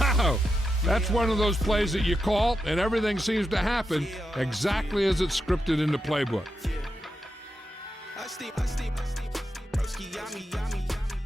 Wow, that's one of those plays that you call, and everything seems to happen exactly as it's scripted in the playbook.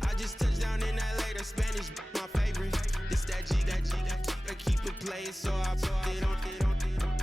I just touched down in LA, the Spanish, my favorite. This that G, I keep it playing, so I put it on.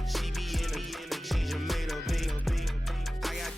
She be in a she Jamaica big. I got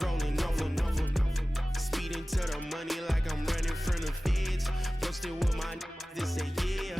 rolling over. Speeding to the money like I'm running from the feds. Posted with my they say yeah.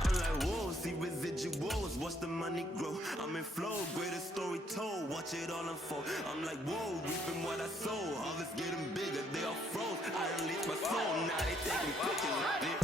I'm like, whoa, see residuals, watch the money grow. I'm in flow, greatest story told, watch it all unfold. I'm like, whoa, reaping what I sow, harvest getting bigger, they all froze. I unleashed my soul, now they taking pictures of it.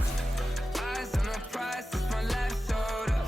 Eyes on the prize, it's my last soda.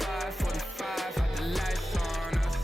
5:45, had the lights on us.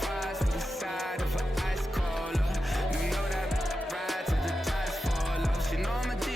Fries to the side of an ice cola. You know that ride till the tires fall off. She know I'm a D,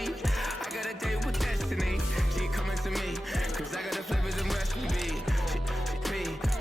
I got a date with destiny. She coming to me, cause I got the flavors and recipe.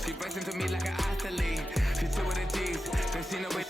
She breaks into me like an athlete. She two with the D's, then she know it.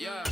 Yeah.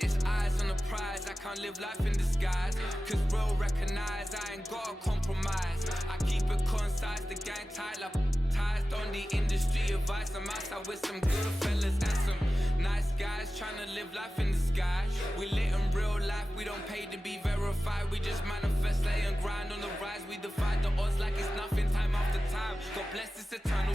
It's eyes on the prize, I can't live life in disguise. Cause real recognize I ain't gotta compromise. I keep it concise, the gang tight like ties on the industry advice. I'm outside with some good fellas and some nice guys trying to live life in the sky. We lit in real life, we don't pay to be verified. We just manifest, lay and grind on the rise. We defy the odds like it's nothing, time after time. God bless this eternal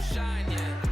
shine, yeah.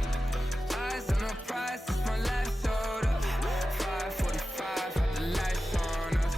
Eyes on the prize, it's my last soda. 5:45, had the lights on us.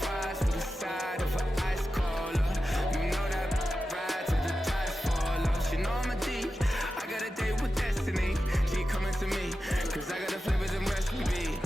Fries to the side of an ice cola. You know that ride till the tires fall off. She know I'm a D, I got a date with destiny. She coming to me, cause I got the flavors and recipe.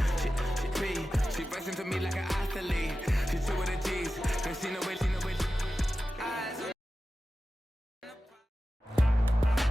She breaks into me like an athlete. She two with the D's, then she know it. Eyes on.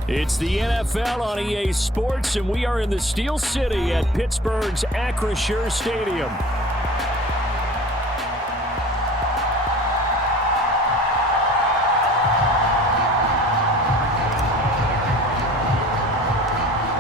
It's the NFL on EA Sports, and we are in the Steel City at Pittsburgh's Acrisure Stadium.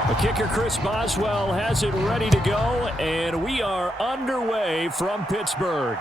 The kicker, Chris Boswell, has it ready to go, and we are underway from Pittsburgh.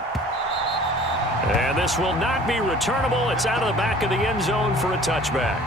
And this will not be returnable. It's out of the back of the end zone for a touchback.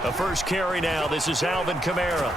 The first carry now. This is Alvin Kamara.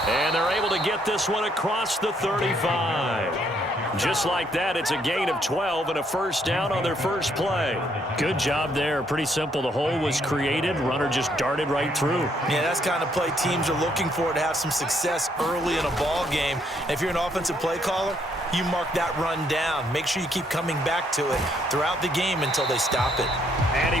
And they're able to get this one across the 35. Just like that, it's a gain of 12 and a first down on their first play. Good job there. Pretty simple. The hole was created. Runner just darted right through. Yeah, that's the kind of play teams are looking for to have some success early in a ball game. And if you're an offensive play caller, you mark that run down. Make sure you keep coming back to it throughout the game until they stop it. And he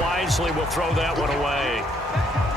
wisely will throw that one away.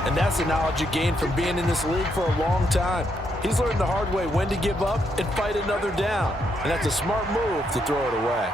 And that's the knowledge you gain from being in this league for a long time. He's learned the hard way when to give up and fight another down. And that's a smart move to throw it away.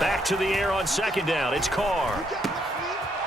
Back to the air on second down. It's Carr.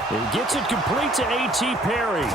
He gets it complete to A.T. Perry.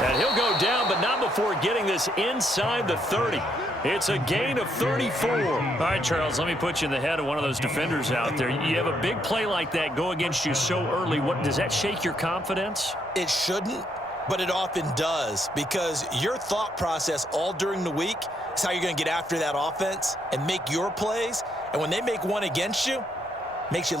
And he'll go down, but not before getting this inside the 30. It's a gain of 34. All right, Charles, let me put you in the head of one of those defenders out there. You have a big play like that go against you so early. What does that shake your confidence? It shouldn't, but it often does, because your thought process all during the week is how you're going to get after that offense and make your plays. And when they make one against you, it makes you a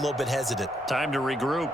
little bit hesitant. Time to regroup.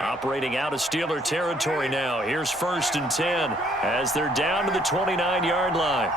Operating out of Steeler territory now. Here's 1st and 10 as they're down to the 29-yard line.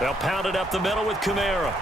They'll pound it up the middle with Kamara.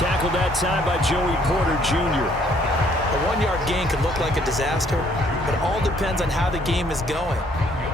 Tackled that time by Joey Porter Jr. A 1-yard gain can look like a disaster, but it all depends on how the game is going.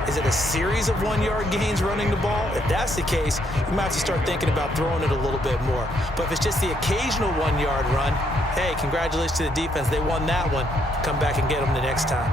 Is it a series of 1-yard gains running the ball? If that's the case, you might have to start thinking about throwing it a little bit more. But if it's just the occasional 1-yard run, hey, congratulations to the defense. They won that one. Come back and get them the next time.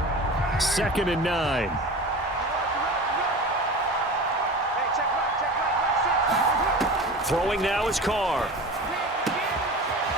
2nd and 9. Throwing now is Carr.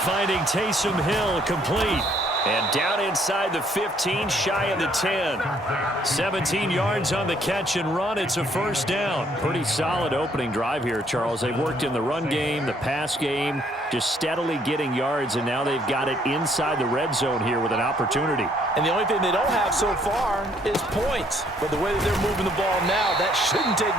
Finding Taysom Hill complete. And down inside the 15, shy of the 10. 17 yards on the catch and run. It's a first down. Pretty solid opening drive here, Charles. They've worked in the run game, the pass game, just steadily getting yards, and now they've got it inside the red zone here with an opportunity. And the only thing they don't have so far is points. But the way that they're moving the ball now, that shouldn't take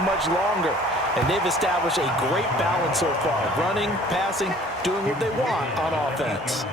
much longer. And they've established a great balance so far. Running, passing, doing what they want on offense.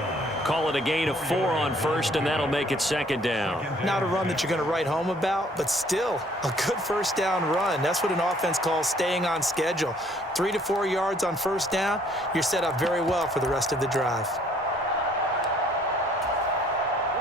Call it a gain of 4 on first, and that'll make it 2nd down. Not a run that you're going to write home about, but still a good first down run. That's what an offense calls staying on schedule. 3 to 4 yards on first down, you're set up very well for the rest of the drive.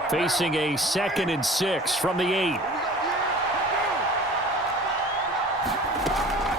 Facing a 2nd and 6 from the 8.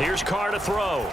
Here's Carr to throw.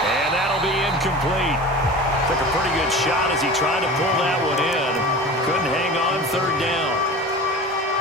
And that'll be incomplete. Took a pretty good shot as he tried to pull that one in. Couldn't hang on 3rd down.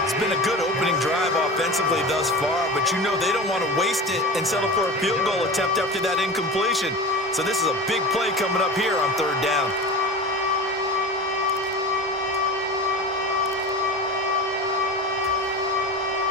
It's been a good opening drive offensively thus far, but you know they don't want to waste it and settle for a field goal attempt after that incompletion. So this is a big play coming up here on 3rd down.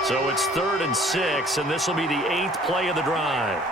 So it's 3rd and 6, and this will be the 8th play of the drive.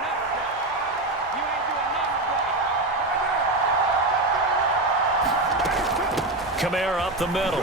Kamara up the middle.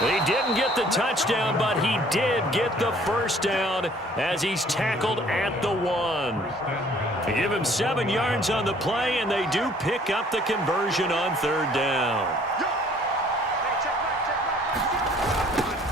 He didn't get the touchdown, but he did get the first down as he's tackled at the 1. They give him 7 yards on the play, and they do pick up the conversion on 3rd down.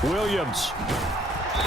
Williams.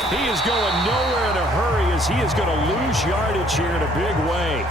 He is going nowhere in a hurry as he is going to lose yardage here in a big way.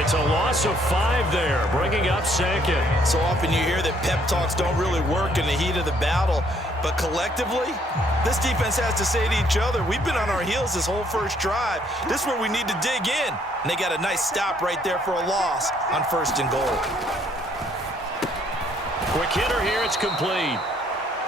It's a loss of 5 there, bringing up 2nd. So often you hear that pep talks don't really work in the heat of the battle, but collectively, this defense has to say to each other, we've been on our heels this whole first drive. This is where we need to dig in. And they got a nice stop right there for a loss on 1st and goal. Quick hitter here, it's complete.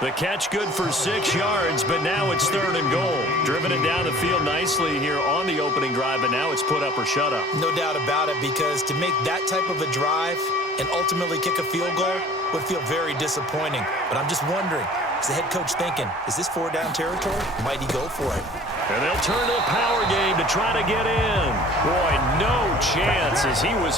The catch good for 6 yards, but now it's 3rd and goal. Driven it down the field nicely here on the opening drive, but now it's put up or shut up. No doubt about it, because to make that type of a drive and ultimately kick a field goal would feel very disappointing. But I'm just wondering, is the head coach thinking, is this 4-down territory? Might he go for it? And they'll turn to the power game to try to get in. Boy, no chance as he was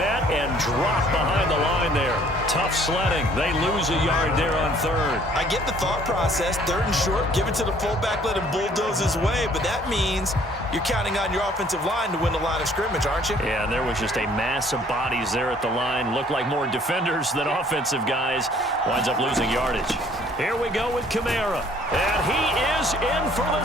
met and dropped behind the line there. Tough sledding. They lose a yard there on 3rd. I get the thought process. 3rd and short, give it to the fullback, let him bulldoze his way. But that means you're counting on your offensive line to win the line of scrimmage, aren't you? Yeah, and there was just a mass of bodies there at the line. Looked like more defenders than offensive guys. Winds up losing yardage. Here we go with Kamara. And he is in for the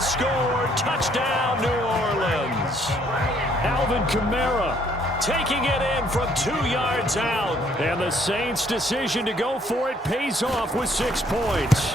score. Touchdown, New Orleans. Alvin Kamara taking it in from 2 yards out. And the Saints' decision to go for it pays off with 6 points.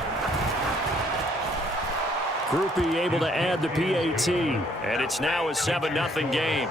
Groupie able to add the PAT. And it's now a 7-0 game.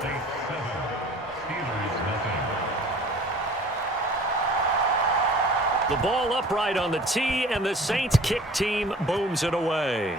The ball upright on the tee, and the Saints kick team booms it away.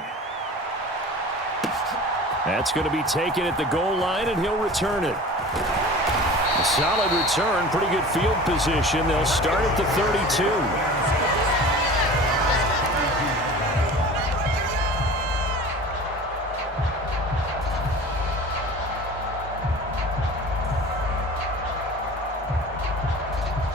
That's going to be taken at the goal line, and he'll return it. A solid return, pretty good field position. They'll start at the 32.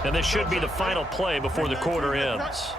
And this should be the final play before the quarter ends.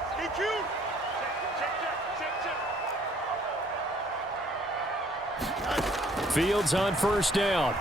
Fields on 1st down.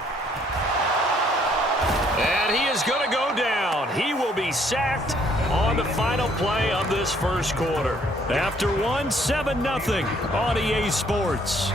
And he is going to go down. He will be sacked on the final play of this first quarter. After 7-0 on EA Sports.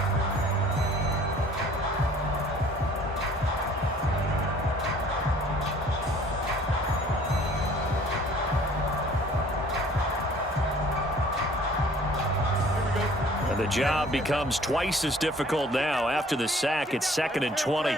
The job becomes twice as difficult now. After the sack, it's 2nd and 20.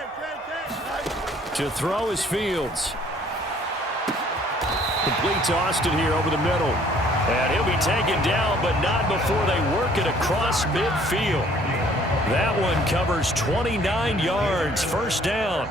To throw is Fields. Complete to Austin here over the middle. And he'll be taken down, but not before they work it across midfield. That one covers 29 yards. First down.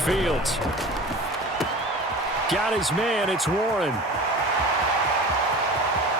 Fields. Got his man. It's Warren.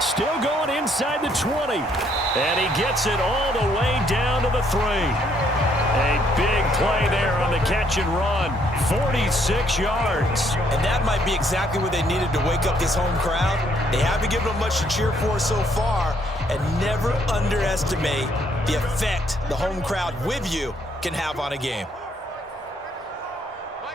Still going inside the 20. And he gets it all the way down to the 3. A big play there on the catch and run. 46 yards. And that might be exactly what they needed to wake up this home crowd. They haven't given them much to cheer for so far. And never underestimate the effect the home crowd with you can have on a game.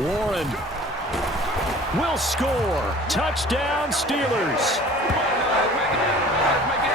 Warren will score. Touchdown, Steelers.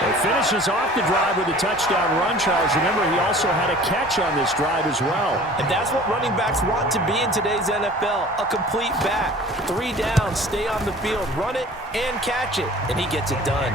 He finishes off the drive with a touchdown run, Charles. Remember, he also had a catch on this drive as well. And that's what running backs want to be in today's NFL, a complete back. 3 downs, stay on the field, run it, and catch it. And he gets it done.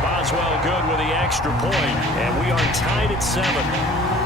Boswell good with the extra point, and we are tied at 7.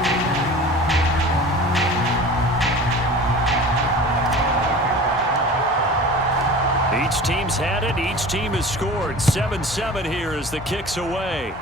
Each team's had it. Each team has scored. 7-7 here as the kick's away.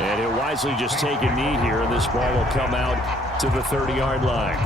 And he'll wisely just take a knee here, and this ball will come out to the 30-yard line.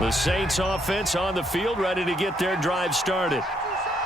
The Saints offense on the field, ready to get their drive started.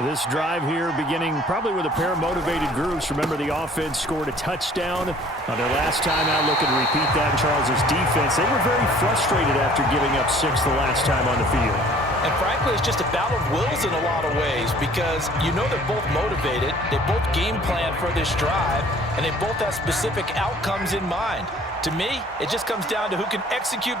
This drive here beginning probably with a pair of motivated groups. Remember, the offense scored a touchdown on their last time out. Looking to repeat that in Charles's defense. They were very frustrated after giving up 6 the last time on the field. And frankly, it's just a battle of wills in a lot of ways because you know they're both motivated. They both game plan for this drive, and they both have specific outcomes in mind. To me, it just comes down to who can execute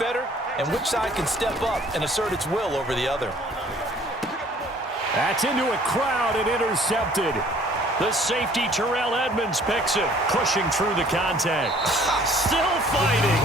better and which side can step up and assert its will over the other. That's into a crowd and intercepted. The safety, Terrell Edmonds, picks it, pushing through the contact. Still fighting.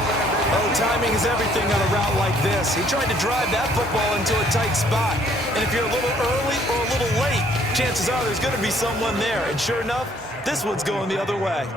Oh, timing is everything on a route like this. He tried to drive that football into a tight spot. And if you're a little early or a little late, chances are there's going to be someone there. And sure enough, this one's going the other way.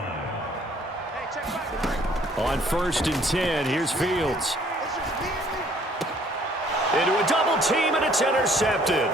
On 1st and 10, here's Fields. Into a double team, and it's intercepted.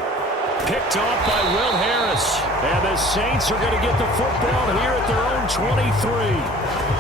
Picked off by Will Harris. And the Saints are going to get the football here at their own 23.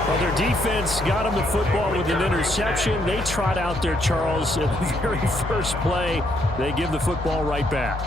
Well, their defense got them the football with an interception. They trot out there, Charles, at the very first play. They give the football right back.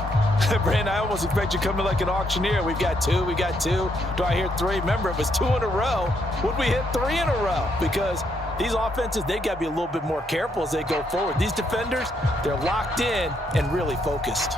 Brandon, I almost expect you coming like an auctioneer. We've got 2, we got 2. Do I hear 3? Remember, it was 2 in a row. Would we hit 3 in a row? Because these offenses, they got to be a little bit more careful as they go forward. These defenders, they're locked in and really focused.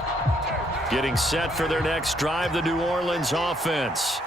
Getting set for their next drive, the New Orleans offense.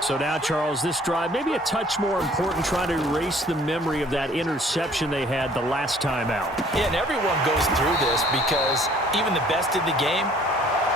So now, Charles, this drive maybe a touch more important, trying to erase the memory of that interception they had the last time out. Yeah, and everyone goes through this because even the best in the game,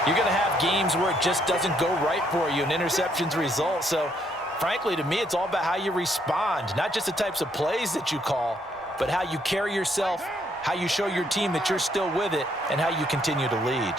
you're going to have games where it just doesn't go right for you and interceptions result. So, frankly, to me, it's all about how you respond, not just the types of plays that you call, but how you carry yourself, how you show your team that you're still with it, and how you continue to lead.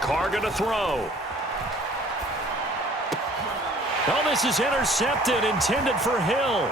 Carr going to throw. Oh, this is intercepted, intended for Hill.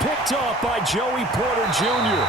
Picked off by Joey Porter Jr.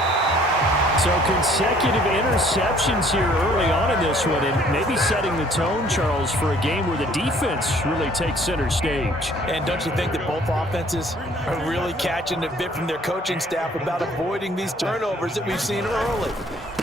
So consecutive interceptions here early on in this one, and maybe setting the tone, Charles, for a game where the defense really takes center stage. And don't you think that both offenses are really catching a bit from their coaching staff about avoiding these turnovers that we've seen early?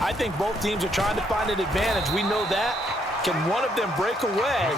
I think both teams are trying to find an advantage. We know that. Can one of them break away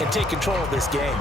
and take control of this game?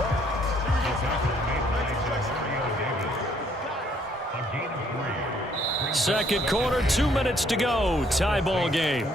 Second quarter, 2 minutes to go. Tie ball game.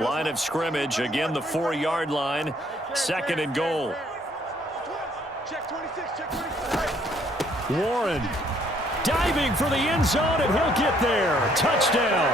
Line of scrimmage, again the 4-yard line. 2nd and goal. Warren diving for the end zone, and he'll get there. Touchdown.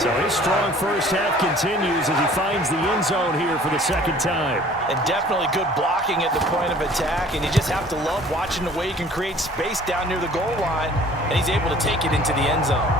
So his strong first half continues as he finds the end zone here for the 2nd time. And definitely good blocking at the point of attack, and you just have to love watching the way he can create space down near the goal line, and he's able to take it into the end zone.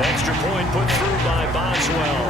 Extra point put through by Boswell,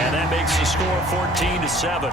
and that makes the score 14-7.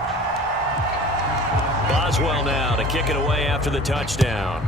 Boswell now to kick it away after the touchdown.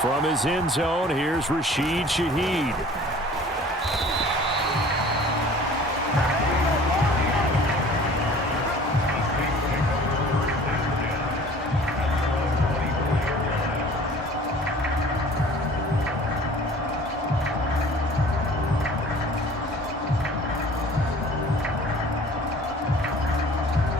From his end zone, here's Rashid Shaheed.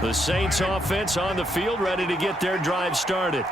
The Saints offense on the field, ready to get their drive started.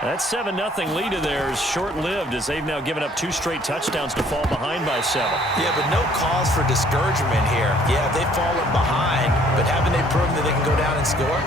That 7-0 lead of theirs short-lived as they've now given up 2 straight touchdowns to fall behind by 7. Yeah, but no cause for discouragement here. Yeah, they've fallen behind, but haven't they proven that they can go down and score?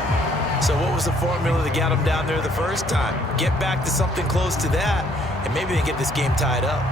So what was the formula that got them down there the first time? Get back to something close to that, and maybe they get this game tied up.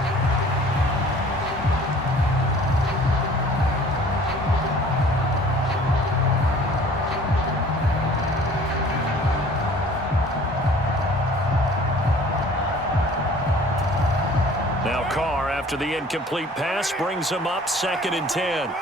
After the incomplete pass, brings him up 2nd and 10.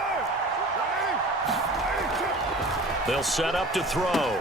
They'll set up to throw.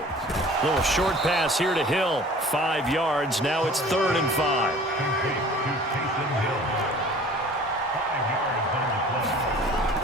Little short pass here to Hill. 5 yards. Now it's 3rd and 5.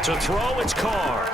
To throw, it's Carr.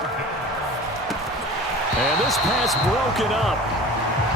And this pass broken up.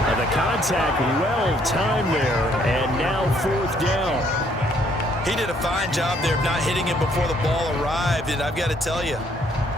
And the contact well timed there. And now 4th down. He did a fine job there of not hitting him before the ball arrived, and I've got to tell you,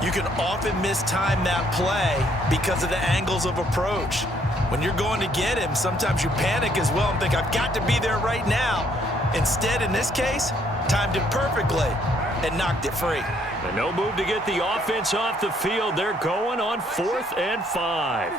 you can often mistime that play because of the angles of approach. When you're going to get him, sometimes you panic as well and think, I've got to be there right now. Instead, in this case, timed it perfectly and knocked it free. And no move to get the offense off the field. They're going on 4th and 5.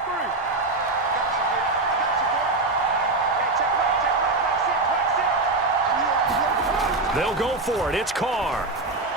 They'll go for it. It's Carr.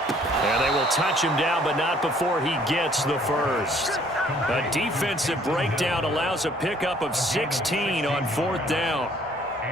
And they will touch him down, but not before he gets the first. A defensive breakdown allows a pickup of 16 on 4th down.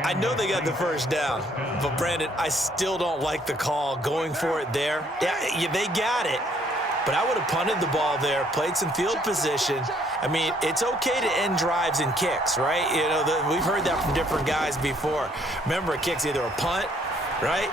I know they got the first down, but Brandon, I still don't like the call going for it there. Yeah, they got it, but I would have punted the ball there, played some field position. I mean, it's okay to end drives and kicks, right? You know, we've heard that from different guys before. Remember, a kick's either a punt, right?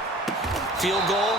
Field goal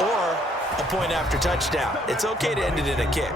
or a point after touchdown. It's okay to end it in a kick.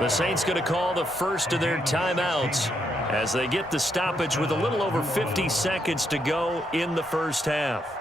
The Saints going to call the first of their timeouts as they get the stoppage with a little over 50 seconds to go in the first half.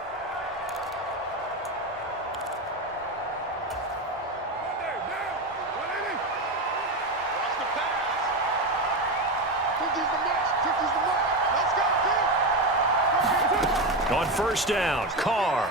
On 1st down, Carr.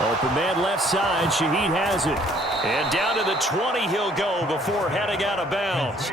Open man left side. Shaheed has it. And down to the 20 he'll go before heading out of bounds.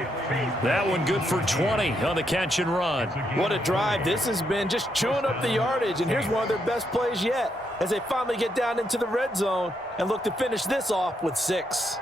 That one good for 20 on the catch and run. What a drive this has been, just chewing up the yardage. And here's one of their best plays yet as they finally get down into the red zone and look to finish this off with 6.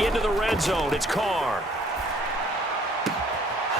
Into the red zone, it's Carr.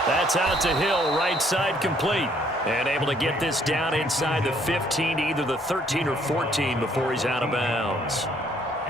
That's out to Hill, right side complete. And able to get this down inside the 15, either the 13 or 14 before he's out of bounds.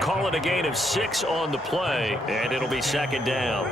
Call it a gain of 6 on the play, and it'll be 2nd down.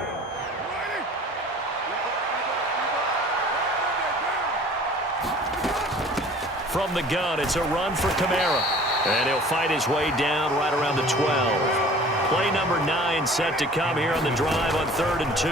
From the gun, it's a run for Kamara. And he'll fight his way down right around the 12. Play number 9 set to come here on the drive on 3rd and 2.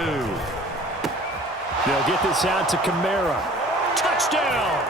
They'll get this out to Kamara. Touchdown!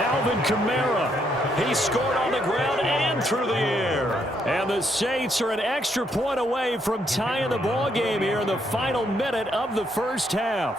Alvin Kamara. He scored on the ground and through the air. And the Saints are an extra point away from tying the ball game here in the final minute of the first half.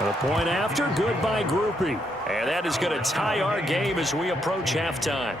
A point after, good by Groupie. And that is going to tie our game as we approach halftime.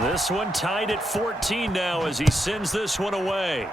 This one tied at 14 now as he sends this one away.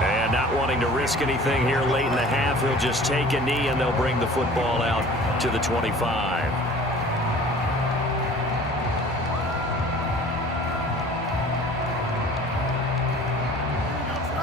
And not wanting to risk anything here late in the half, he'll just take a knee and they'll bring the football out to the 25.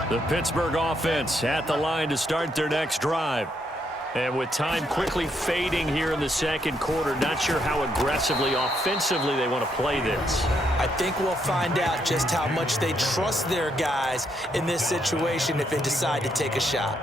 The Pittsburgh offense at the line to start their next drive. And with time quickly fading here in the second quarter, not sure how aggressively, offensively they want to play this. I think we'll find out just how much they trust their guys in this situation if they decide to take a shot.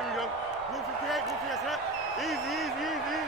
Here we go. Move 58, move 58, easy.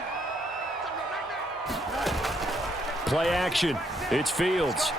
Play action. It's Fields.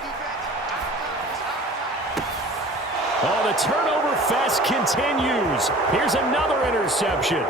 Oh, the turnover fest continues. Here's another interception.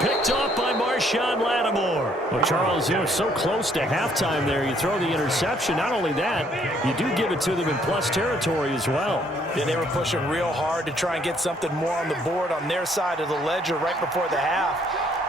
Picked off by Marshawn Lattimore. Well, Charles, you were so close to halftime there. You throw the interception. Not only that, you do give it to them in plus territory as well. Yeah, they were pushing real hard to try and get something more on the board on their side of the ledger right before the half.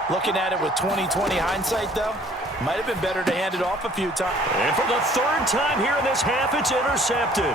Looking at it with 20/20 hindsight, though, might have been better to hand it off a few times. And for the 3rd time here in this half, it's intercepted.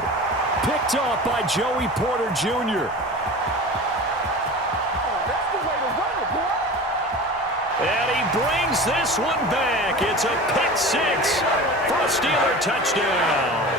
Picked off by Joey Porter Jr. And he brings this one back. It's a pick 6 for a Steeler touchdown.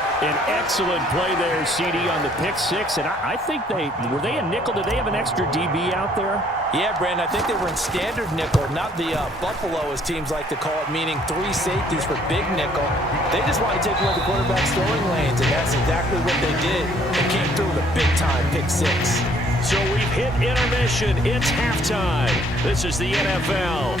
An excellent play there, CD, on the pick 6. And I think were they a nickel? Did they have an extra DB out there? Yeah, Brandon, I think they were in standard nickel, not the Buffalo, as teams like to call it, meaning 3 safeties for big nickel. They just want to take away the quarterback's throwing lanes, and that's exactly what they did. They came through with a big-time pick 6. So we've hit intermission. It's halftime. This is the NFL,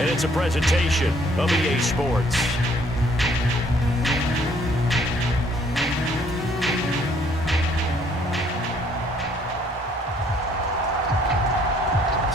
and it's a presentation of EA Sports.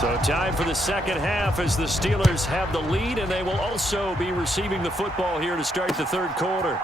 So time for the second half as the Steelers have the lead, and they will also be receiving the football here to start the 3rd quarter.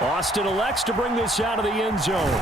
Austin elects to bring this out of the end zone.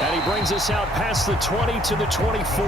And he brings us out past the 20 to the 24.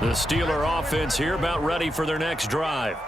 The Steeler offense here about ready for their next drive.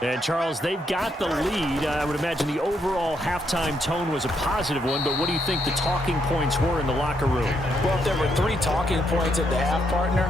And, Charles, they've got the lead. I would imagine the overall halftime tone was a positive one, but what do you think the talking points were in the locker room? Well, if there were 3 talking points at the half, partner,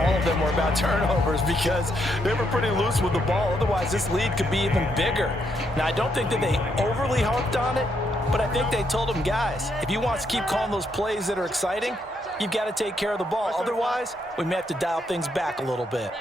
all of them were about turnovers because they were pretty loose with the ball. Otherwise, this lead could be even bigger. Now, I don't think that they overly harped on it, but I think they told them, guys, if you want to keep calling those plays that are exciting, you've got to take care of the ball. Otherwise, we may have to dial things back a little bit.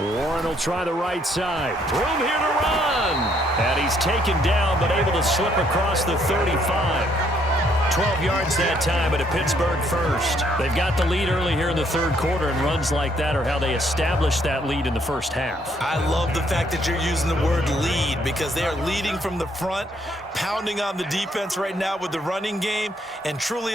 Warren will try the right side. Room here to run. And he's taken down, but able to slip across the 35. 12 yards that time, but a Pittsburgh first. They've got the lead early here in the 3rd quarter, and runs like that are how they established that lead in the first half. I love the fact that you're using the word lead because they are leading from the front, pounding on the defense right now with the running game, and truly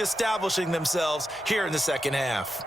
establishing themselves here in the second half.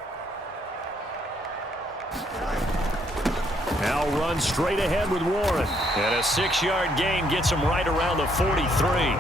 Now run straight ahead with Warren. And a 6-yard gain gets him right around the 43.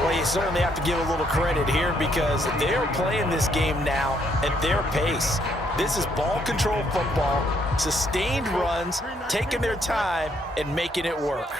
Well, you certainly have to give a little credit here because they're playing this game now at their pace. This is ball control football, sustained runs, taking their time and making it work.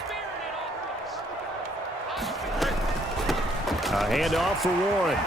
A handoff for Warren.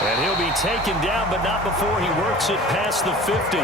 And he'll be taken down, but not before he works it past the 50.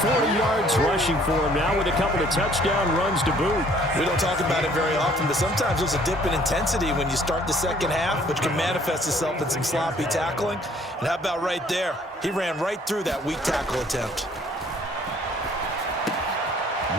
40 yards rushing for him now with a couple of touchdown runs to boot. We don't talk about it very often, but sometimes there's a dip in intensity when you start the second half, which can manifest itself in some sloppy tackling. And how about right there? He ran right through that weak tackle attempt.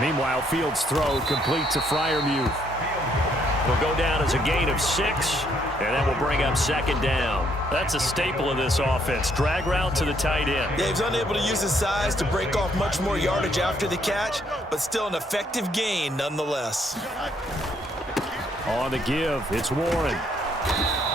Meanwhile, Fields' throw complete to Freiermuth. Will go down as a gain of 6, and that will bring up second down. That's a staple of this offense. Drag route to the tight end. Yeah, he's unable to use his size to break off much more yardage after the catch, but still an effective gain nonetheless. On the give, it's Warren.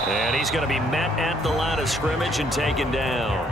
And he's going to be met at the line of scrimmage and taken down.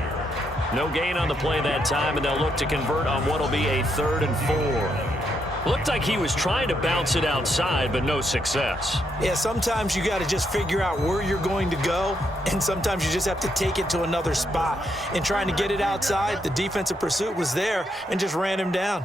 No gain on the play that time, and they'll look to convert on what will be a 3rd and 4. Looked like he was trying to bounce it outside, but no success. Yeah, sometimes you got to just figure out where you're going to go, and sometimes you just have to take it to another spot. In trying to get it outside, the defensive pursuit was there and just ran him down.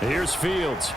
Here's Fields.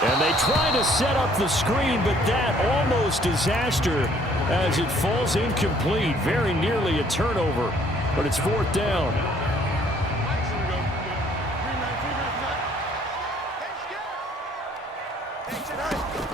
And they try to set up the screen, but that almost disaster as it falls incomplete. Very nearly a turnover, but it's 4th down.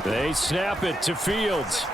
They snap it to Fields.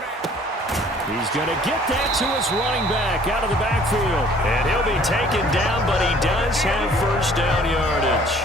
He's going to get that to his running back out of the backfield. And he'll be taken down, but he does have first down yardage.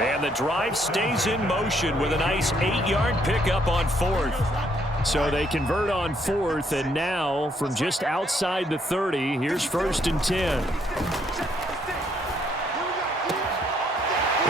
And the drive stays in motion with a nice 8-yard pickup on 4th. So they convert on 4th, and now from just outside the 30, here's 1st and 10.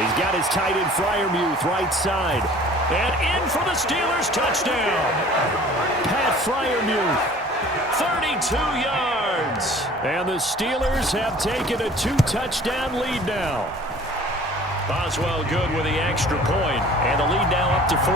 He's got his tight end Freiermuth right side. And in for the Steelers touchdown. Pat Freiermuth, 32 yards. And the Steelers have taken a 2-touchdown lead now. Boswell good with the extra point, and the lead now up to 14.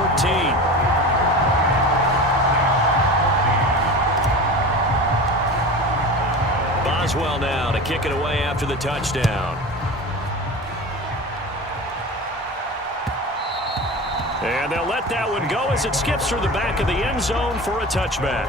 Boswell now to kick it away after the touchdown. And they'll let that one go as it skips through the back of the end zone for a touchback.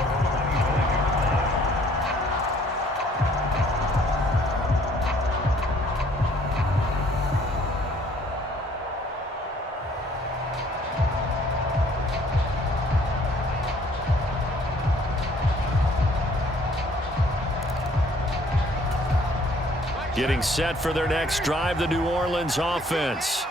Getting set for their next drive, the New Orleans offense.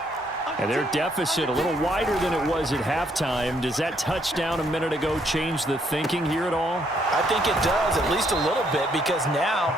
And their deficit a little wider than it was at halftime. Does that touchdown a minute ago change the thinking here at all? I think it does, at least a little bit, because now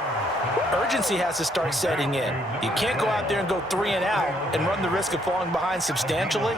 urgency has to start setting in. You can't go out there and go 3 and out and run the risk of falling behind substantially,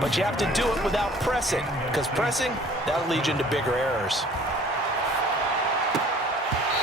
but you have to do it without pressing, because pressing, that'll lead you into bigger errors.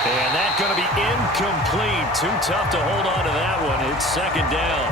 And that's going to be incomplete. Too tough to hold on to that one. It's second down.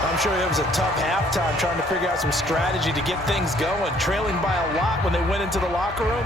I'm sure it was a tough halftime trying to figure out some strategy to get things going, trailing by a lot when they went into the locker room.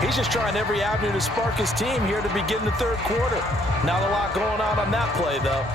He's just trying every avenue to spark his team here to begin the 3rd quarter. Not a lot going on that play, though.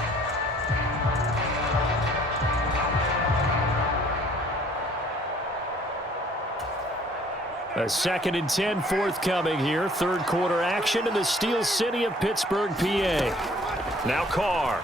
A 2nd and 10 forthcoming here. 3rd quarter action in the Steel City of Pittsburgh, PA. Now Carr.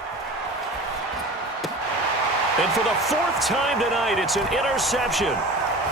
And for the 4th time tonight, it's an interception.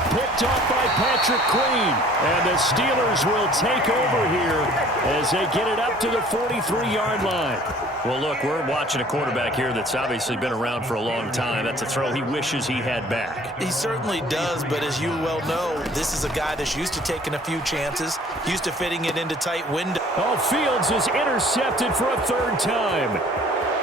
Picked off by Patrick Queen. And the Steelers will take over here as they get it up to the 43-yard line. Well, look, we're watching a quarterback here that's obviously been around for a long time. That's a throw he wishes he had back. He certainly does, but as you well know, this is a guy that's used to taking a few chances, used to fitting it into tight windows. Oh, Fields is intercepted for a 3rd time.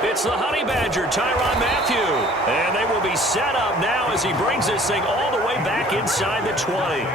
It's the Honey Badger, Tyrann Mathieu. And they will be set up now as he brings this thing all the way back inside the 20.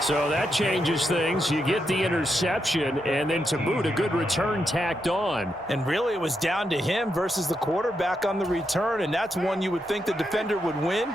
So that changes things. You get the interception, and then to boot, a good return tacked on. And really, it was down to him versus the quarterback on the return, and that's one you would think the defender would win.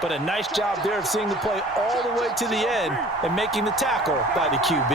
But a nice job there of seeing the play all the way to the end and making the tackle by the QB.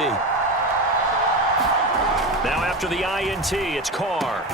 Now after the INT, it's Carr.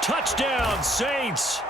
Touchdown, Saints.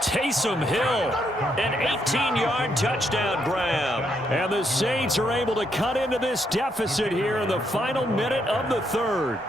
Taysom Hill, an 18-yard touchdown grab. And the Saints are able to cut into this deficit here in the final minute of the 3rd.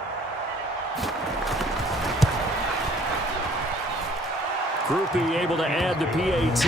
Groupie able to add the PAT.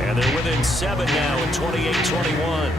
And they're within 7 now at 28-21.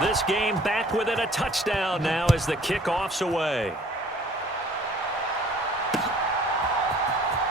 This game back within a touchdown now as the kickoff's away.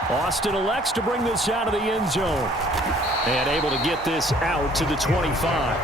Austin elects to bring this out of the end zone. And able to get this out to the 25.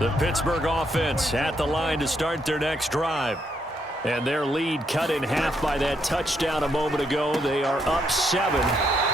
The Pittsburgh offense at the line to start their next drive. And their lead cut in half by that touchdown a moment ago. They are up 7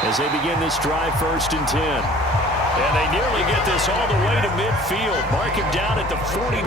as they begin this drive 1st and 10. And they nearly get this all the way to midfield. Mark him down at the 49.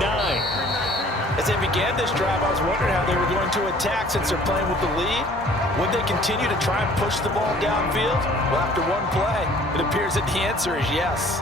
As they began this drive, I was wondering how they were going to attack since they're playing with the lead. Would they continue to try and push the ball downfield? Well, after one play, it appears that the answer is yes.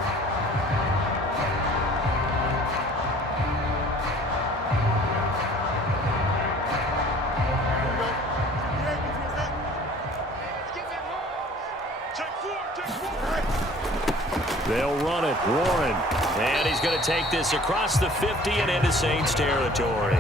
They'll run it. Warren. And he's going to take this across the 50 and into Saints territory.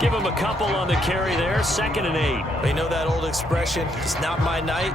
Give him a couple on the carry there. 2nd and 8. They know that old expression, it's not my night.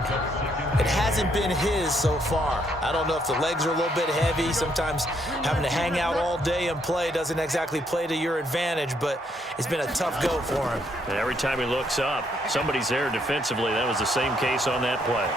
It hasn't been his so far. I don't know if the legs are a little bit heavy. Sometimes having to hang out all day and play doesn't exactly play to your advantage, but it's been a tough go for him. And every time he looks up, somebody's there defensively. That was the same case on that play.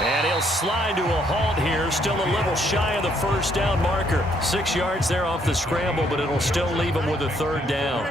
And he'll slide to a halt here, still a little shy of the 1st down marker. 6 yards there off the scramble, but it'll still leave him with a 3rd down.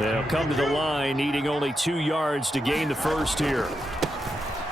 They'll come to the line, needing only 2 yards to gain the 1st here.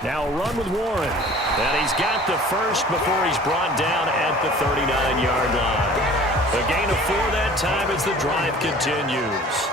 Now a run with Warren. And he's got the 1st before he's brought down at the 39-yard line. A gain of 4 that time as the drive continues.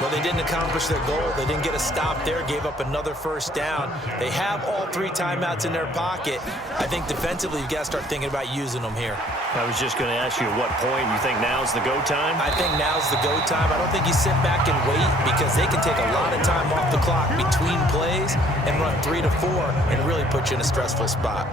Well, they didn't accomplish their goal. They didn't get a stop there, gave up another 1st down. They have all 3 timeouts in their pocket. I think defensively, you've got to start thinking about using them here. I was just going to ask you at what point you think now's the go time? I think now's the go time. I don't think you sit back and wait because they can take a lot of time off the clock between plays and run 3 to 4 and really put you in a stressful spot.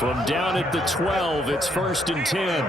From down at the 12, it's 1st and 10.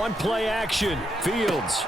On play action, Fields.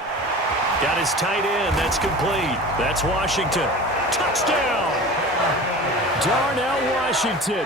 Got his tight end. That's complete. That's Washington. Touchdown! Darnell Washington.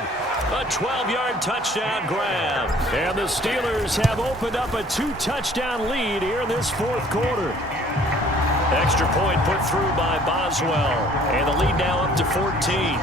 A 12-yard touchdown grab. And the Steelers have opened up a 2-touchdown lead here in this 4th quarter. Extra point put through by Boswell. And the lead now up to 14.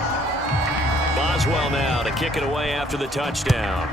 Boswell now to kick it away after the touchdown.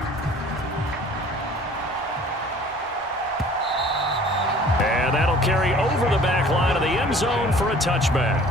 And that'll carry over the back line of the end zone for a touchback.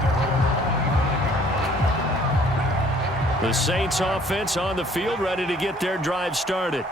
The Saints offense on the field ready to get their drive started.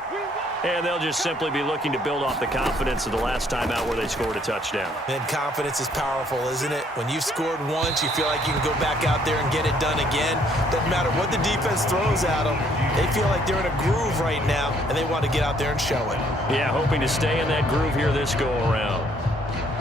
And they'll just simply be looking to build off the confidence of the last time out where they scored a touchdown. And confidence is powerful, isn't it? When you've scored once, you feel like you can go back out there and get it done again. Doesn't matter what the defense throws at them. They feel like they're in a groove right now, and they want to get out there and show it. Yeah, hoping to stay in that groove here this go-around.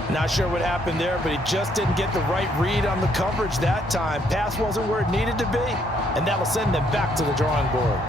Not sure what happened there, but he just didn't get the right read on the coverage that time. Pass wasn't where it needed to be, and that'll send them back to the drawing board.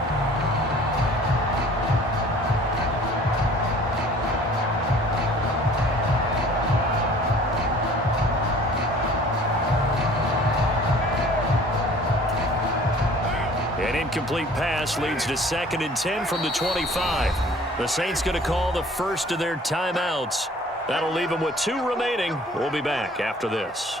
An incomplete pass leads to 2nd and 10 from the 25. The Saints going to call the 1st of their timeouts. That'll leave them with 2 remaining. We'll be back after this.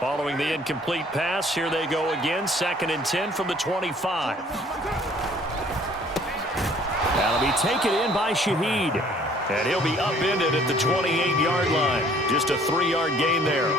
Following the incomplete pass, here they go again. 2nd and 10 from the 25. That'll be taken in by Shaheed. And he'll be upended at the 28-yard line. Just a 3-yard gain there.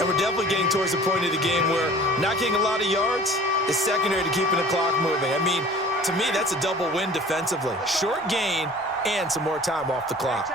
And we're definitely getting towards the point of the game where not getting a lot of yards is secondary to keeping the clock moving. I mean, to me, that's a double win defensively. Short gain and some more time off the clock.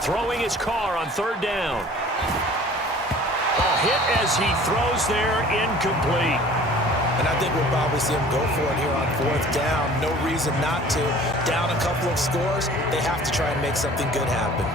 Throwing his car on 3rd down. A hit as he throws there, incomplete. And I think we'll probably see him go for it here on 4th down. No reason not to. Down a couple of scores, they have to try and make something good happen.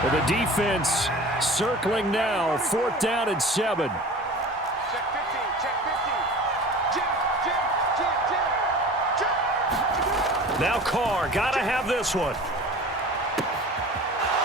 Well, the defense circling now. 4th down and 7. Check 15, check 15. Jim, Jim, Jim, Jim, Jim. Now Carr, gotta have this one.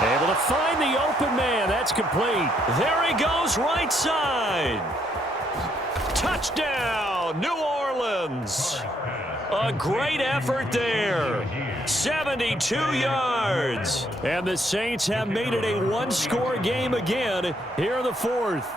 Able to find the open man. That's complete. There he goes, right side. Touchdown, New Orleans. A great effort there. 72 yards. And the Saints have made it a one-score game again here in the fourth.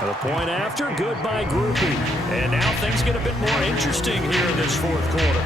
The point after, good by Groupie. And now things get a bit more interesting here in this fourth quarter.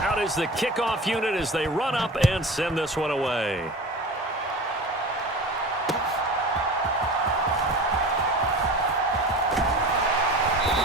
Out is the kickoff unit as they run up and send this one away.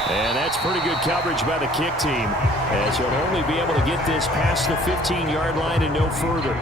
And that's pretty good coverage by the kick team, as he'll only be able to get this past the 15-yard line and no further.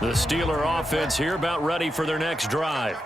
The Steeler offense here about ready for their next drive.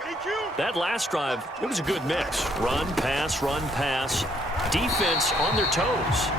That last drive, it was a good mix. Run, pass, defense on their toes.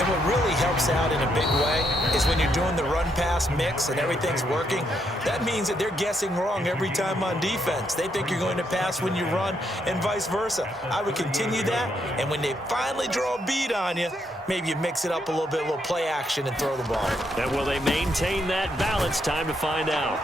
And what really helps out in a big way is when you're doing the run-pass mix and everything's working, that means that they're guessing wrong every time on defense. They think you're going to pass when you run and vice versa. I would continue that, and when they finally draw a bead on you, maybe you mix it up a little play action and throw the ball. And will they maintain that balance? Time to find out.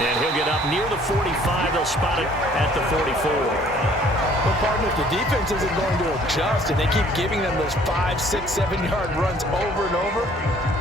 And he'll get up near the 45. They'll spot it at the 44. Well, partner, if the defense isn't going to adjust and they keep giving them those 5, 6, 7-yard runs over and over,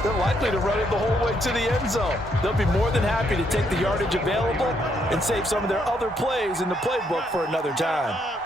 they're likely to run it the whole way to the end zone. They'll be more than happy to take the yardage available and save some of their other plays in the playbook for another time.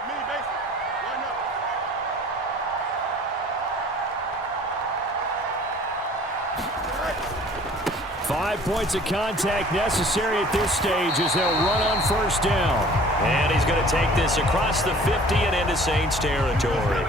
5 points of contact necessary at this stage as they'll run on first down. And he's going to take this across the 50 and into Saints territory.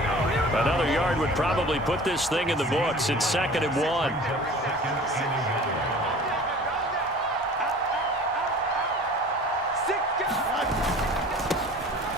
Another yard would probably put this thing in the books. It's 2nd and 1.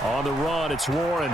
On the run, it's Warren.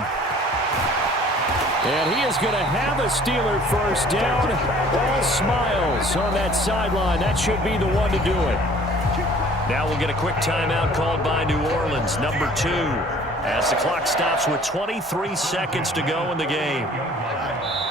And he is going to have a Steeler first down. All smiles on that sideline. That should be the one to do it. Now we'll get a quick timeout called by New Orleans, number 2, as the clock stops with 23 seconds to go in the game.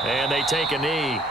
And they take a knee. Here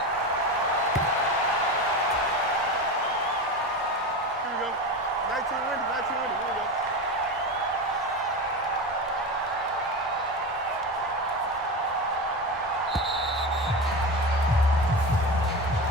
we go. 19 winning. Here we go.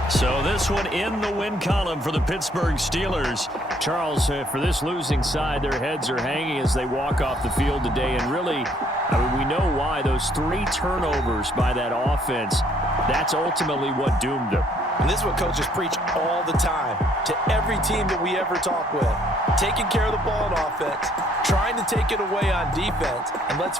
So this one in the win column for the Pittsburgh Steelers. Charles, for this losing side, their heads are hanging as they walk off the field today. And really, I mean, we know why. Those 3 turnovers by that offense, that's ultimately what doomed them. And this is what coaches preach all the time to every team that we ever talk with. Taking care of the ball on offense, trying to take it away on defense. And let's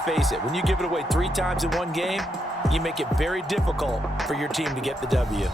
face it, when you give it away 3 times in one game, you make it very difficult for your team to get the W.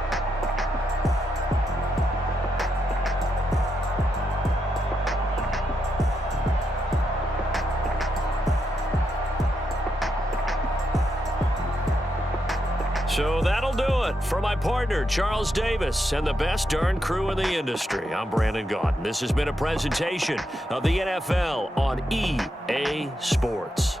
So that'll do it for my partner, Charles Davis, and the best darn crew in the industry. I'm Brandon Gaudin. This has been a presentation of the NFL on EA Sports.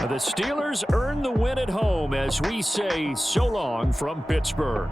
The Steelers earn the win at home as we say so long from Pittsburgh.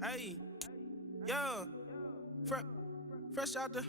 Hey, yeah, fresh out the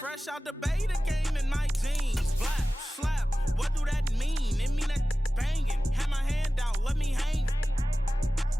fresh out the beta game in my jeans. Slap, what do that mean? It mean that banging. Have my hand out, let me hang.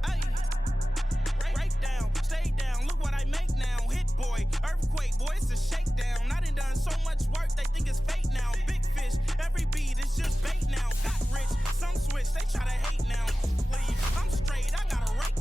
Hey, break down, stay down. Look what I make now. Hit boy, earthquake, boy, it's a shakedown. I done so much work, they think it's fake now. Big fish, every beat is just bait now. Got rich, some switch, they try to hate now. Leave, I'm straight, I got a rate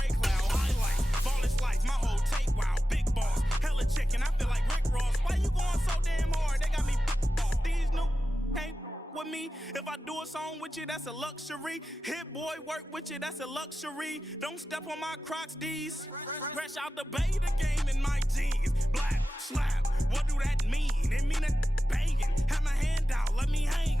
do a song with you, that's a luxury. Hit boy, work with you, that's a luxury. Don't step on my Crocs, these. Fresh out the bay, the game in my jeans. Black, slap, what do that mean? It mean that banging. Have my hand out, let me hang.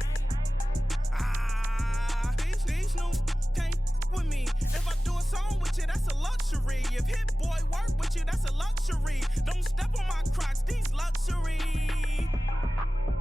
These new can't with me. If I do a song with you, that's a luxury. If hit boy work with you, that's a luxury. Don't step on my Crocs, these luxury.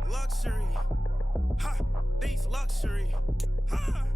Luxury. Ha, these luxury. Ha,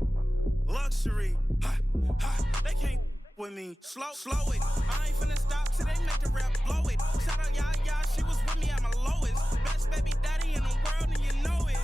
luxury. Ha, ha, they can't with me. Slow it. I ain't finna stop till they make the rap blow it. Shout out, yeah, she was with me at my lowest. Best baby daddy in the world, and you know it.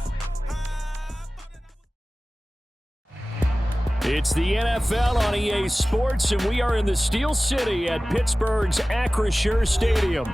It's the NFL on EA Sports, and we are in the Steel City at Pittsburgh's Acrisure Stadium.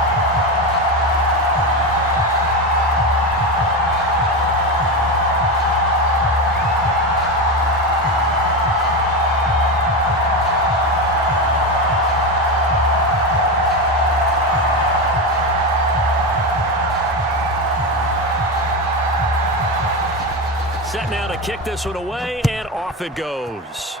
Set now to kick this one away, and off it goes.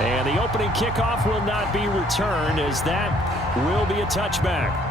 And the opening kickoff will not be returned, as that will be a touchback.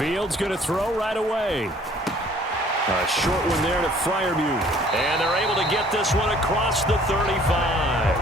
Fields going to throw right away. A short one there to Freiermuth. And they're able to get this one across the 35.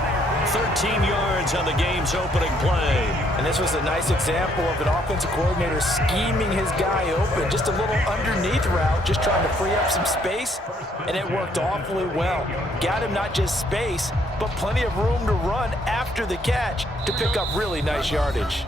13 yards on the game's opening play. And this was a nice example of an offensive coordinator scheming his guy open. Just a little underneath route, just trying to free up some space, and it worked awfully well. Got him not just space, but plenty of room to run after the catch to pick up really nice yardage.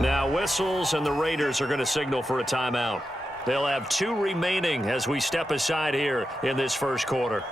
Now whistles, and the Raiders are going to signal for a timeout. They'll have 2 remaining as we step aside here in this first quarter.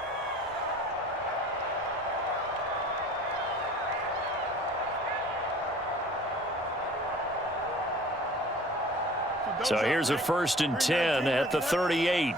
So here's a 1st and 10 at the 38.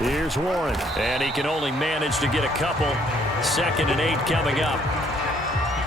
Here's Warren. And he can only manage to get a couple. 2nd and 8 coming up.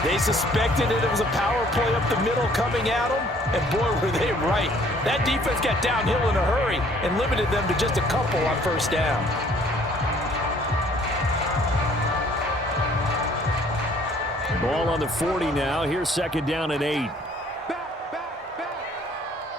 They suspected it was a power play up the middle coming at them, and boy, were they right. That defense got downhill in a hurry and limited them to just a couple on 1st down. Ball on the 40 now. Here's 2nd down and 8.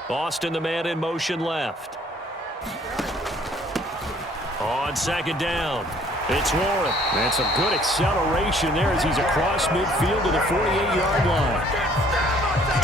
Boston, the man in motion left. On 2nd down, it's Warren. That's a good acceleration there as he's across midfield to the 48-yard line.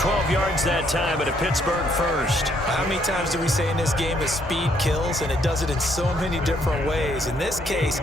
12 yards that time at a Pittsburgh first. How many times do we say in this game that speed kills, and it does it in so many different ways? In this case,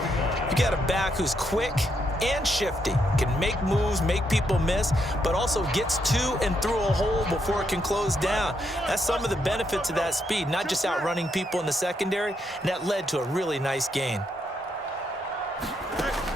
you got a back who's quick and shifty, can make moves, make people miss, but also gets to and through a hole before it can close down. That's some of the benefits of that speed, not just outrunning people in the secondary, and that led to a really nice gain.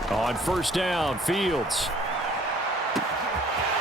On 1st down, Fields.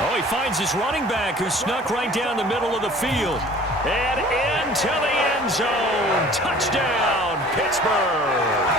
Oh, he finds his running back who snuck right down the middle of the field. And into the end zone. Touchdown, Pittsburgh.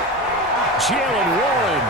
Jalen Warren.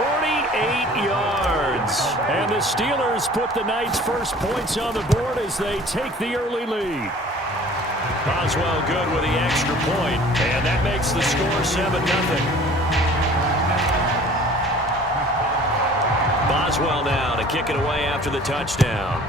48 yards. And the Steelers put the Knights' first points on the board as they take the early lead. Boswell good with the extra point, and that makes the score 7-0. Boswell now to kick it away after the touchdown.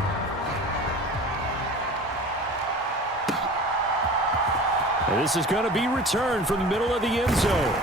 This is going to be returned from the middle of the end zone.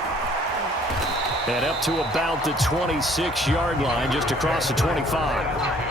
And up to about the 26-yard line, just across the 25.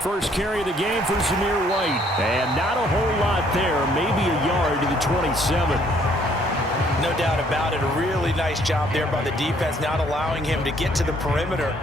First carry of the game for Zamir White. And not a whole lot there, maybe a yard to the 27. No doubt about it. A really nice job there by the defense, not allowing him to get to the perimeter.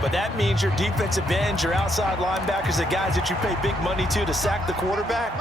But that means your defensive ends, your outside linebackers, the guys that you pay big money to sack the quarterback,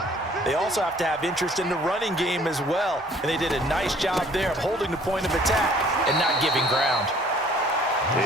they also have to have interest in the running game as well. And they did a nice job there of holding the point of attack and not giving ground.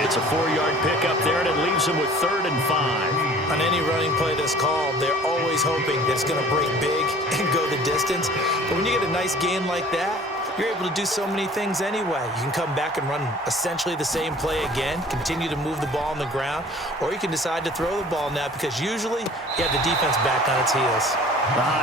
It's a 4-yard pickup there, and it leaves them with 3rd and 5. On any running play that's called, they're always hoping that it's going to break big and go the distance. But when you get a nice gain like that, you're able to do so many things anyway. You can come back and run essentially the same play again, continue to move the ball on the ground, or you can decide to throw the ball now because usually you have the defense back on its heels.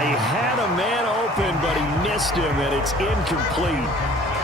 He had a man open, but he missed him, and it's incomplete.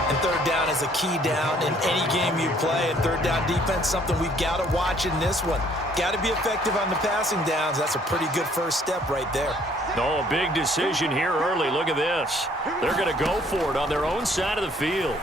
And third down is a key down in any game you play. And third down defense, something we've got to watch in this one. Got to be effective on the passing downs. That's a pretty good first step right there. Oh, a big decision here early. Look at this. They're going to go for it on their own side of the field.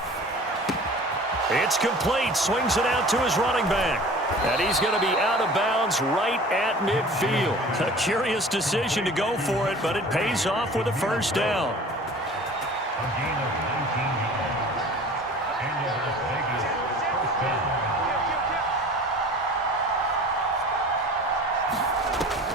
It's complete. Swings it out to his running back. And he's going to be out of bounds right at midfield. A curious decision to go for it, but it pays off with a first down.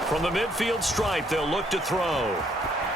From the midfield stripe, they'll look to throw.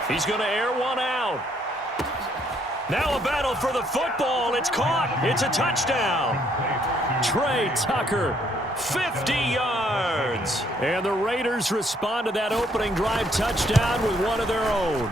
He's going to air one out. Now a battle for the football. It's caught. It's a touchdown. Trey Tucker, 50 yards. And the Raiders respond to that opening drive touchdown with one of their own.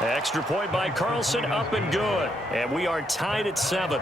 Extra point by Carlson, up and good. And we are tied at 7.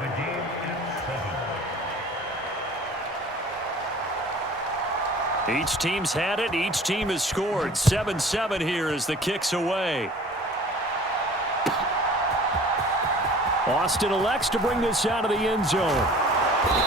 Each team's had it. Each team has scored. 7-7 here as the kick's away. Austin elects to bring this out of the end zone.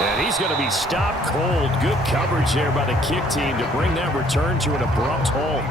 And he's going to be stopped cold. Good coverage there by the kick team to bring that return to an abrupt halt.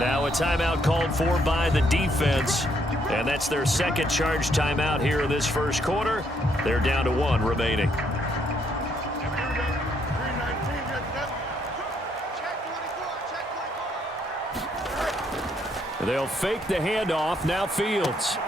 Now a timeout called for by the defense. And that's their second charge timeout here in this first quarter. They're down to 1 remaining. They'll fake the handoff. Now Fields.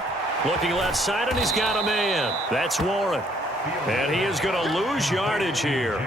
Looking left side, and he's got a man. That's Warren. And he is going to lose yardage here.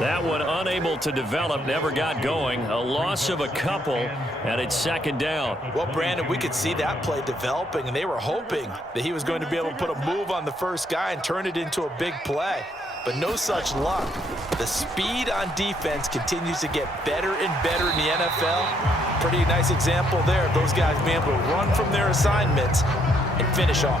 That one unable to develop, never got going. A loss of a couple, and it's second down. Well, Brandon, we could see that play developing, and they were hoping that he was going to be able to put a move on the first guy and turn it into a big play. But no such luck. The speed on defense continues to get better and better in the NFL. Pretty nice example there of those guys being able to run from their assignments and finish off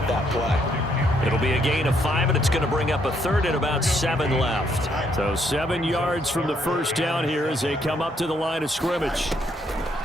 that play. It'll be a gain of 5, and it's going to bring up a third and about 7 left. So 7 yards from the first down here as they come up to the line of scrimmage.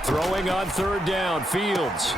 Throwing on third down, Fields.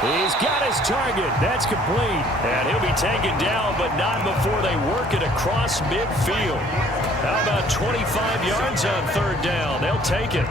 He's got his target. That's complete. And he'll be taken down, but not before they work it across midfield. How about 25 yards on third down? They'll take it.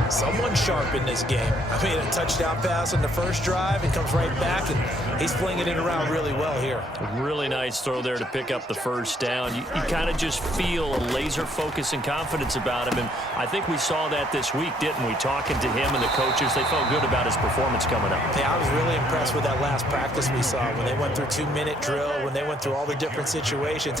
Someone sharp in this game. I mean, a touchdown pass on the first drive and comes right back, and he's flinging it around really well here. Really nice throw there to pick up the first down. You kind of just feel a laser focus and confidence about him, and I think we saw that this week, didn't we? Talking to him and the coaches, they felt good about his performance coming up. Yeah, I was really impressed with that last practice we saw when they went through 2-minute drill, when they went through all the different situations.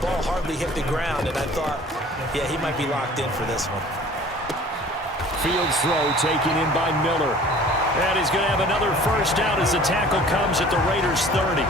Ball hardly hit the ground, and I thought, yeah, he might be locked in for this one. Fields throw taken in by Miller. And he's going to have another first down as the tackle comes at the Raiders' 30.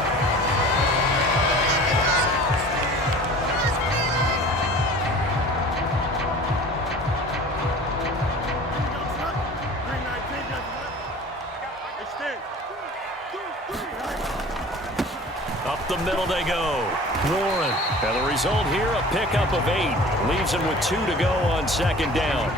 Up the middle they go. Warren. And the result here, a pickup of 8. Leaves him with 2 to go on second down.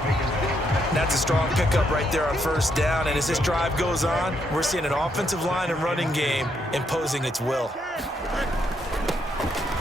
That's a strong pickup right there on first down, and as this drive goes on, we're seeing an offensive line and running game imposing its will.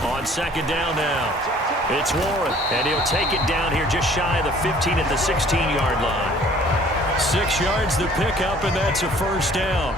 On second down now, it's Warren, and he'll take it down here just shy of the 15 at the 16-yard line. 6 yards the pickup, and that's a first down.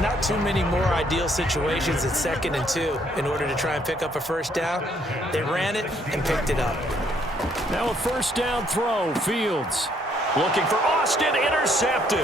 Not too many more ideal situations at 2nd and 2 in order to try and pick up a first down. They ran it and picked it up. Now a first down throw, Fields. Looking for Austin, intercepted.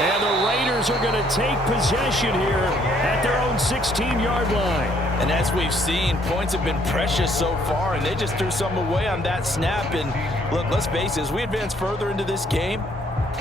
And the Raiders are going to take possession here at their own 16-yard line. And as we've seen, points have been precious so far, and they just threw some away on that snap. And look, let's face it, as we advance further into this game,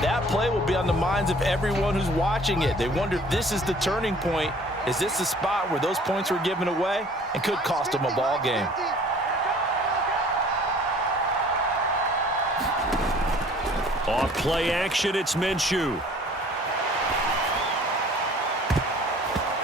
that play will be on the minds of everyone who's watching it. They wonder if this is the turning point. Is this the spot where those points were given away and could cost them a ball game? Off play action, it's Minshew.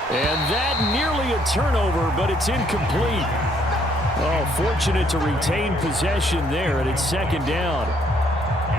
And that nearly a turnover, but it's incomplete. Oh, fortunate to retain possession there, and it's second down.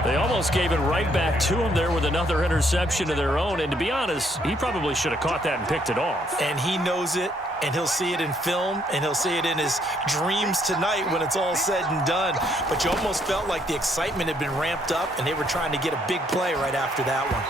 They almost gave it right back to him there with another interception of their own. And to be honest, he probably should have caught that and picked it off. And he knows it, and he'll see it in film, and he'll see it in his dreams tonight when it's all said and done. But you almost felt like the excitement had been ramped up, and they were trying to get a big play right after that one.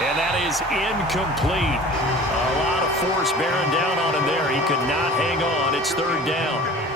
And that is incomplete. A lot of force bearing down on him there. He could not hang on. It's third down.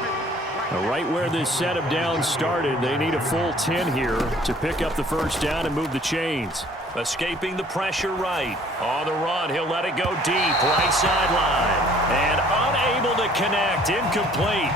Right where this set of downs started, they need a full 10 here to pick up the first down and move the chains. Escaping the pressure right. On the run, he'll let it go deep, right sideline. And unable to connect, incomplete.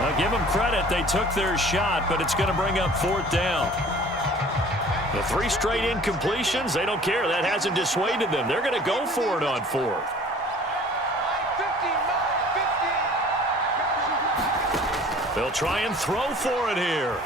Now give them credit, they took their shot, but it's going to bring up fourth down. The 3 straight incompletions, they don't care. That hasn't dissuaded them. They're going to go for it on fourth. They'll try and throw for it here.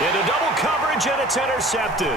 Into double coverage, and it's intercepted.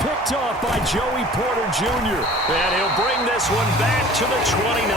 Picked off by Joey Porter Jr. And he'll bring this one back to the 29.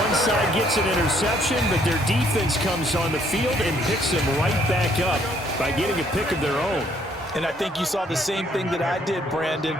One side gets an interception, but their defense comes on the field and picks them right back up by getting a pick of their own. And I think you saw the same thing that I did, Brandon.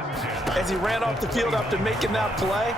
As he ran off the field after making that play,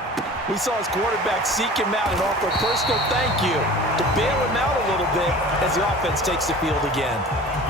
we saw his quarterback seek him out and offer a personal thank you to bail him out a little bit as the offense takes the field again.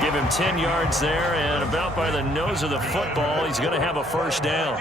Give him 10 yards there, and about by the nose of the football, he's going to have a first down.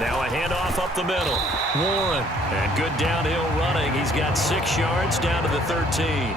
Now a handoff up the middle. Warren, and good downhill running. He's got 6 yards down to the 13.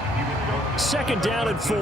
Second down and 4.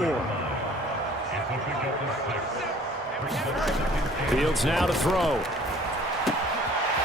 Fields now to throw.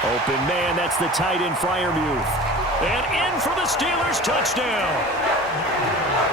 Open man, that's the tight end Freiermuth. And in for the Steelers, touchdown.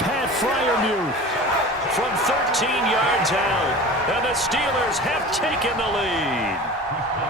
Pat Freiermuth. From 13 yards out, and the Steelers have taken the lead.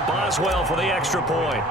Boswell for the extra point.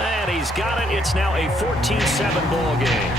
And he's got it. It's now a 14-7 ball game.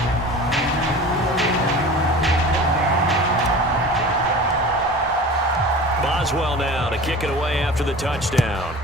Boswell now to kick it away after the touchdown.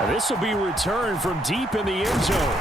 And this will be returned from deep in the end zone.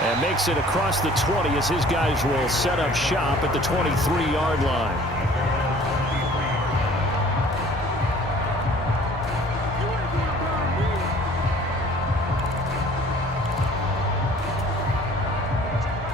And makes it across the 20 as his guys will set up shop at the 23-yard line.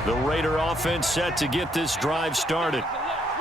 The Raider offense set to get this drive started.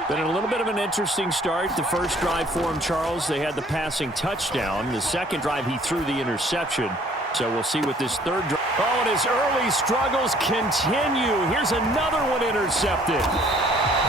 Been a little bit of an interesting start. The first drive for him, Charles, they had the passing touchdown. The second drive, he threw the interception. So we'll see what this third drive. Oh, and his early struggles continue. Here's another one intercepted.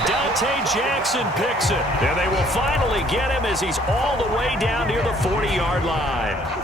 Dante Jackson picks it. And they will finally get him as he's all the way down near the 40-yard line.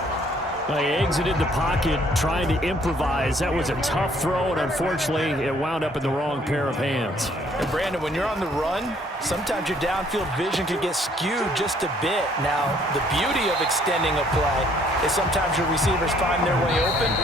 He exited the pocket trying to improvise. That was a tough throw, and unfortunately, it wound up in the wrong pair of hands. And Brandon, when you're on the run, sometimes your downfield vision can get skewed just a bit. Now, the beauty of extending a play is sometimes your receivers find their way open,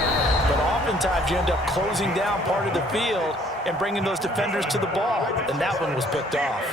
but oftentimes you end up closing down part of the field and bringing those defenders to the ball, and that one was picked off.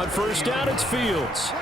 On first down, it's Fields.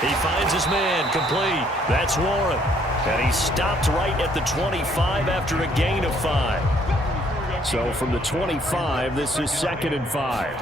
He finds his man, complete. That's Warren. And he stopped right at the 25 after a gain of 5. So from the 25, this is 2nd and 5.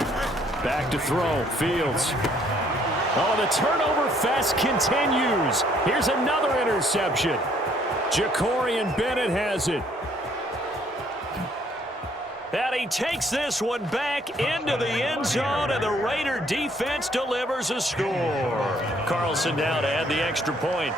Back to throw, Fields. Oh, the turnover fest continues. Here's another interception. Jacorian Bennett has it. And he takes this one back into the end zone, and the Raider defense delivers a score. Carlson now to add the extra point.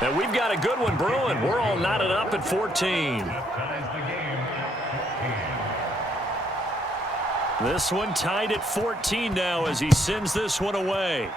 And we've got a good one brewing. We're all knotted up at 14. This one tied at 14 now as he sends this one away.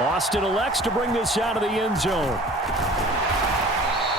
Austin elects to bring this out of the end zone.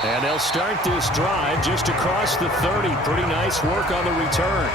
And they'll start this drive just across the 30. Pretty nice work on the return.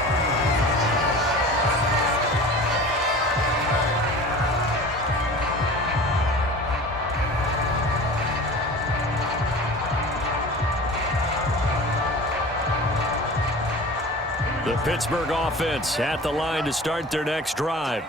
The Pittsburgh offense at the line to start their next drive.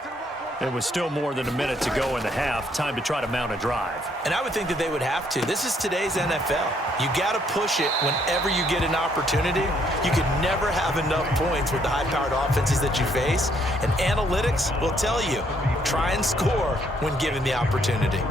It was still more than a minute to go in the half. Time to try to mount a drive. And I would think that they would have to. This is today's NFL. You got to push it whenever you get an opportunity. You could never have enough points with the high-powered offenses that you face. And analytics will tell you, try and score when given the opportunity.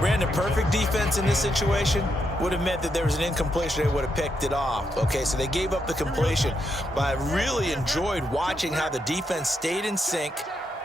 Brandon, perfect defense in this situation would have meant that there was an incompletion. They would have picked it off. Okay, so they gave up the completion. But I really enjoyed watching how the defense stayed in sync,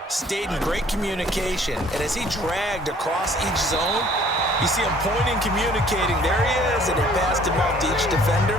stayed in great communication, and as he dragged across each zone, you see him pointing, communicating. There he is, and he passed him off to each defender.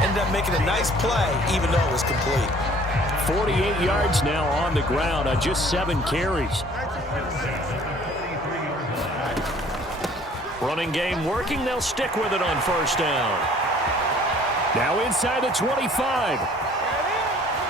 Ended up making a nice play, even though it was complete. 48 yards now on the ground on just 7 carries. Running game working. They'll stick with it on first down. Now inside the 25.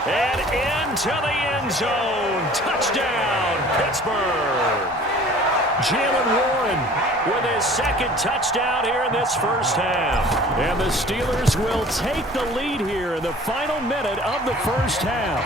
And into the end zone. Touchdown, Pittsburgh. Jalen Warren with his second touchdown here in this first half. And the Steelers will take the lead here in the final minute of the first half.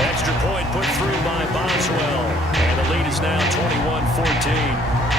Extra point put through by Boswell. And the lead is now 21-14.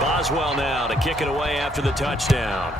Boswell now to kick it away after the touchdown.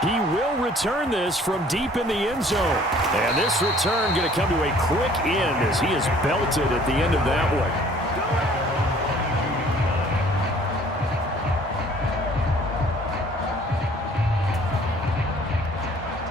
He will return this from deep in the end zone. And this return going to come to a quick end as he is belted at the end of that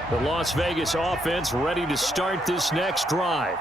one. The Las Vegas offense ready to start this next drive.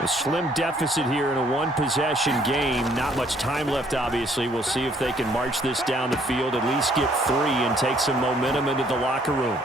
A slim deficit here in a one-possession game. Not much time left, obviously. We'll see if they can march this down the field, at least get 3 and take some momentum into the locker room.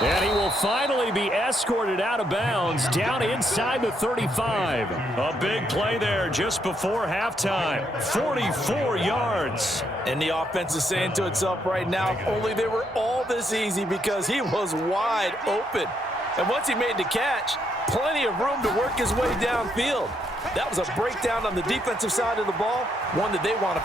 And he will finally be escorted out of bounds down inside the 35. A big play there just before halftime. 44 yards. And the offense is saying to itself right now, if only they were all this easy, because he was wide open. And once he made the catch, plenty of room to work his way downfield. That was a breakdown on the defensive side of the ball, one that they want to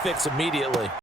fix immediately.